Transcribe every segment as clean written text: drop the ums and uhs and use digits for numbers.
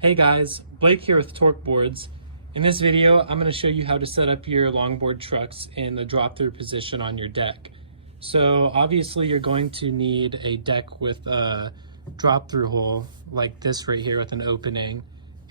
Hey guys, Blake here with Torque Boards. In this video, I'm going to show you how to set up your longboard trucks in the drop-through position on your deck. So obviously you're going to need a deck with a drop-through hole like this right here with an opening.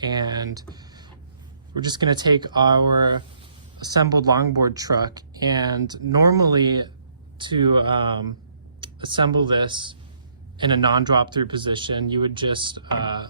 And we're just going to take our assembled longboard truck, and normally to assemble this in a non-drop-through position, you would just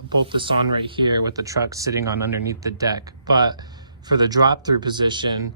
bolt this on right here with the truck sitting on underneath the deck. But for the drop-through position,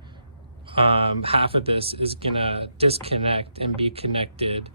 half of this is gonna disconnect and be connected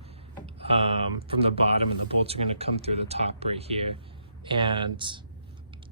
from the bottom, and the bolts are gonna come through the top right here. And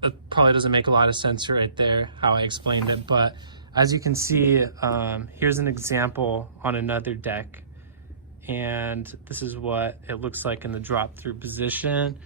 it probably doesn't make a lot of sense right there how I explained it, but as you can see, here's an example on another deck. And this is what it looks like in the drop-through position.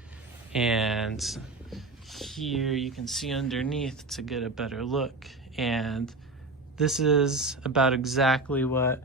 And here you can see underneath to get a better look. And this is about exactly what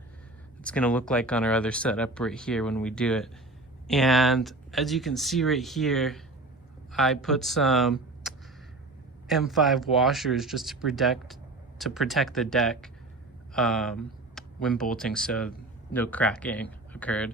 it's gonna look like on our other setup right here when we do it. And as you can see right here, I put some M5 washers just to protect the deck when bolting, so no cracking occurred.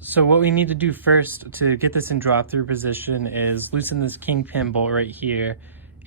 So what we need to do first to get this in drop-through position is loosen this kingpin bolt right here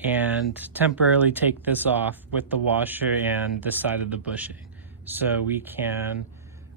and temporarily take this off with the washer and this side of the bushing, so we can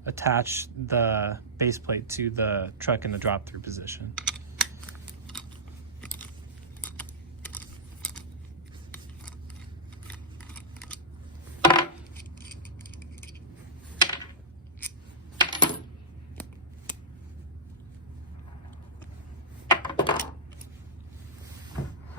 attach the base plate to the truck in the drop-through position.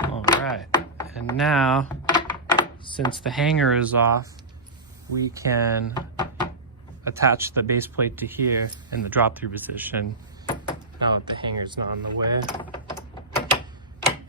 Alright, and now, since the hanger is off, we can attach the base plate to here in the drop-through position now that the hanger's not in the way.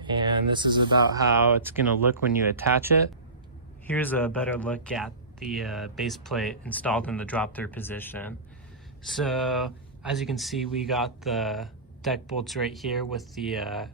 And this is about how it's going to look when you attach it. Here's a better look at the base plate installed in the drop-through position. So, as you can see, we got the deck bolts right here with the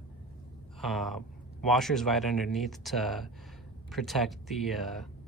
washers right underneath to protect the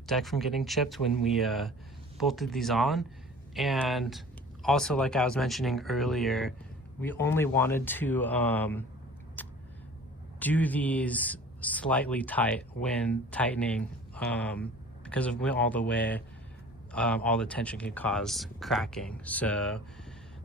deck from getting chipped when we bolted these on. And also, like I was mentioning earlier, we only wanted to do these slightly tight when tightening, because of all the way all the tension can cause cracking. So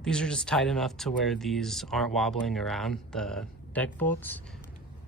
these are just tight enough to where these aren't wobbling around the deck bolts.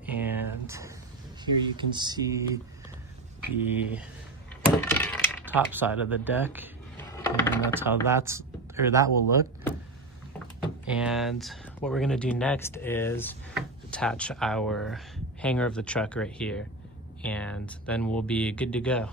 And here you can see the top side of the deck, and that's how that will look. And what we're gonna do next is attach our hanger of the truck right here, and then we'll be good to go.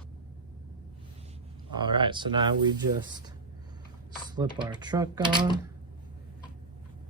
All right, so now we just slip our truck on,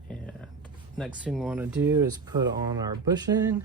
and next thing we want to do is put on our bushing.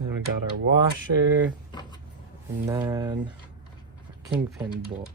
Then we got our washer, and then our kingpin bolt.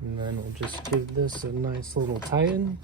And then we'll just give this a nice little tighten.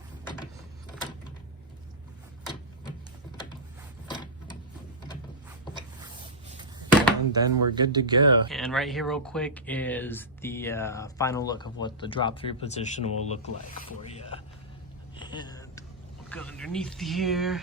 And then we're good to go. And right here real quick is the final look of what the drop-through position will look like for you. And we'll go underneath here.